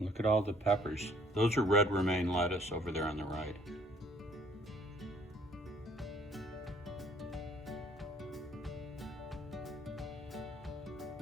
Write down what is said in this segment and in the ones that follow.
Look at all the peppers. Those are red romaine lettuce over there on the right.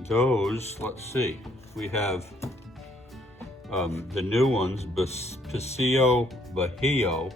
Those, let's see, we have the new ones, Paseo Bajío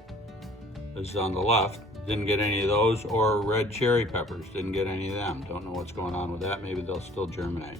is on the left. Didn't get any of those, or red cherry peppers, didn't get any of them. Don't know what's going on with that. Maybe they'll still germinate.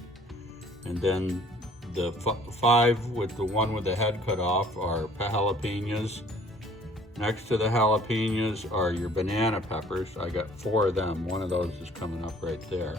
And then the 5 with the one with the head cut off are jalapenos. Next to the jalapenos are your banana peppers. I got 4 of them. One of those is coming up right there.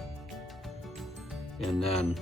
And then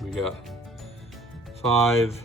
we got 5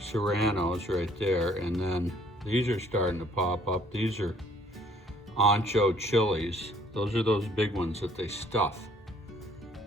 serranos right there. And then these are starting to pop up. These are ancho chilies. Those are those big ones that they stuff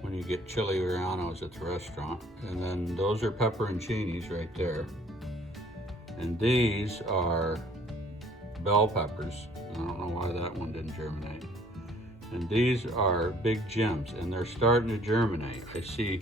when you get chili serranos at the restaurant. And then those are pepperoncinis right there. And these are bell peppers. I don't know why that one didn't germinate. And these are big gems, and they're starting to germinate. I see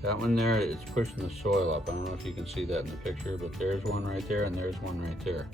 that one there, it's pushing the soil up. I don't know if you can see that in the picture, but there's one right there and there's one right there.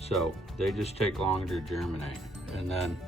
So they just take longer to germinate. And then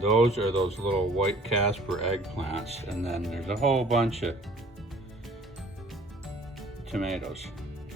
those are those little white Casper eggplants. And then there's a whole bunch of tomatoes.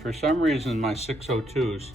For some reason, my 602s,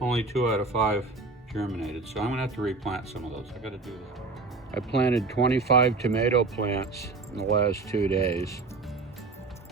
only 2 out of 5 germinated. So I'm gonna have to replant some of those. I gotta do that. I planted 25 tomato plants in the last 2 days.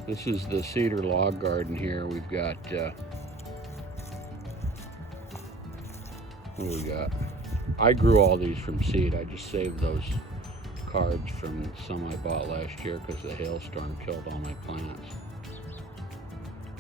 This is the cedar log garden here. We've got, what do we got? I grew all these from seed. I just saved those cards from some I bought last year because the hailstorm killed all my plants.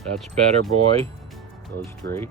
That's Better Boy, those 3.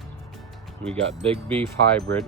We got Big Beef Hybrid.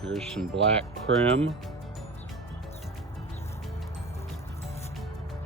Here's some Black Krim.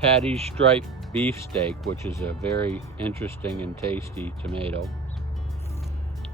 Patty Striped Beefsteak, which is a very interesting and tasty tomato.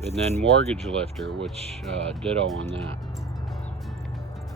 And then Mortgage Lifter, which ditto on that.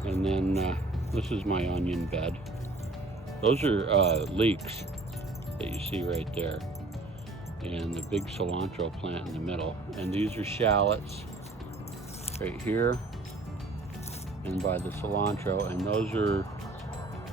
And then this is my onion bed. Those are leeks that you see right there. And the big cilantro plant in the middle. And these are shallots right here and by the cilantro. And those are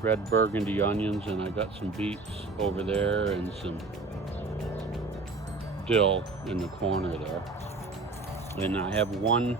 red burgundy onions, and I got some beets over there and some dill in the corner there. And I have one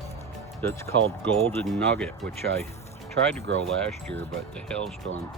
that's called Golden Nugget, which I tried to grow last year, but the hailstorm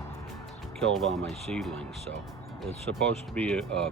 killed all my seedlings. So it's supposed to be a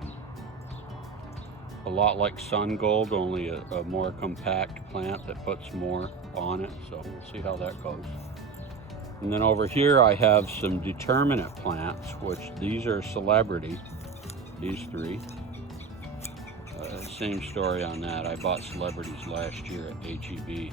lot like Sun Gold, only a more compact plant that puts more on it. So we'll see how that goes. And then over here I have some determinate plants, which these are Celebrity, these 3. Same story on that. I bought Celebrities last year at HEB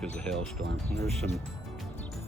because of hailstorm. And there's some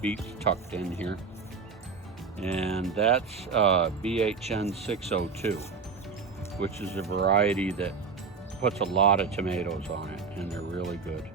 beets tucked in here. And that's BHN 602, which is a variety that puts a lot of tomatoes on it, and they're really good.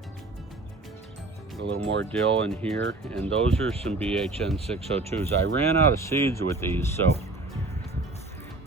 A little more dill in here, and those are some BHN 602s. I ran out of seeds with these, so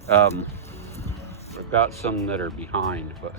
I've got some that are behind, but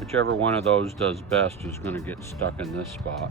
whichever one of those does best is going to get stuck in this spot.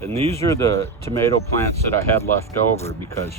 And these are the tomato plants that I had left over because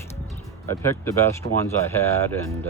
I picked the best ones I had, and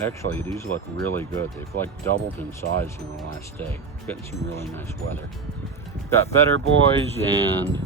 actually these look really good. They've like doubled in size in the last day. Getting some really nice weather. Got Better Boys and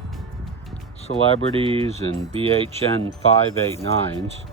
Celebrities and BHN 589s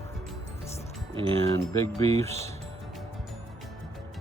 and Big Beefs,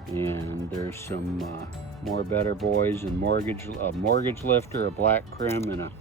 and there's some more Better Boys and Mortgage Lifter, a Black Krim, and a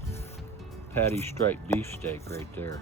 Patty Striped Beefsteak right there.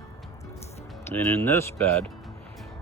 And in this bed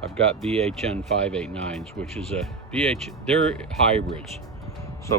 I've got BHN 589s, which is they're hybrids. So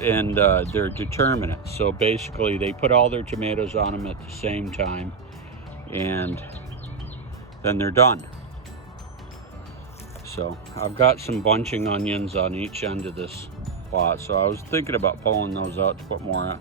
and they're determinate. So basically they put all their tomatoes on them at the same time, and then they're done. So I've got some bunching onions on each end of this plot. So I was thinking about pulling those out to put more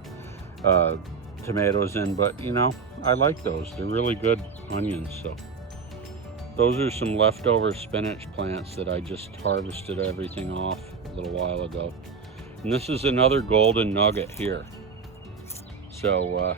tomatoes in, but you know, I like those. They're really good onions. So Those are some leftover spinach plants that I just harvested everything off a little while ago. And this is another golden nugget here. So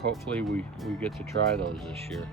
hopefully we get to try those this year.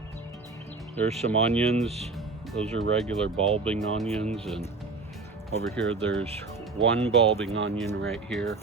There's some onions. Those are regular bulbing onions, and over here there's one bulbing onion right here,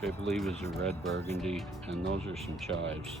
which I believe is a red burgundy, and those are some chives.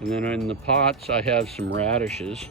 And then in the pots I have some radishes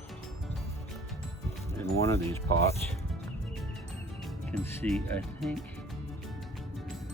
in one of these pots. You can see, I think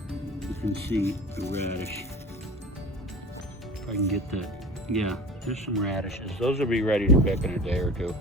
you can see the radish. If I can get that. Yeah, there's some radishes. Those will be ready to pick in a day or two.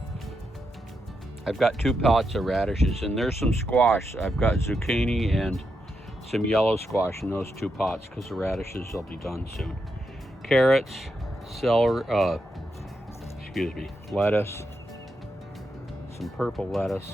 I've got 2 pots of radishes, and there's some squash. I've got zucchini and some yellow squash in those 2 pots because the radishes will be done soon. Carrots, celery, lettuce, some purple lettuce,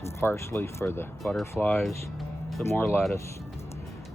some parsley for the butterflies, some more lettuce.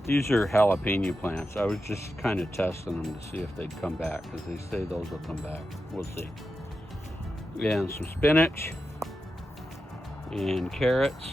These are jalapeno plants. I was just kind of testing them to see if they'd come back, because they say those will come back. We'll see. And some spinach and carrots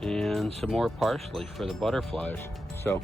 and some more parsley for the butterflies. So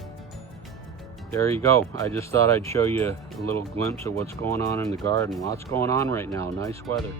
there you go. I just thought I'd show you a little glimpse of what's going on in the garden. Lots going on right now. Nice weather.